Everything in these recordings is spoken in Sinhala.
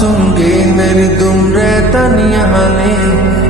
සුසුම්ගේ නැරිදුම් රැතනියහනේ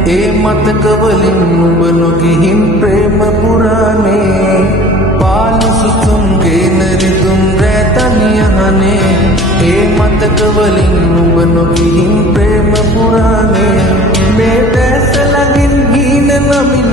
ඒ මතකවලින් ඔබ නොගිහින් ප්‍රේම පුරානේ පාළු සුසුම්ගේ නැරිදුම් රැතනියහනේ ඒ මතකවලින් ඔබ නොගිහින් ප්‍රේම පුරානේ මේ දැස ළඟින් හීන නමින්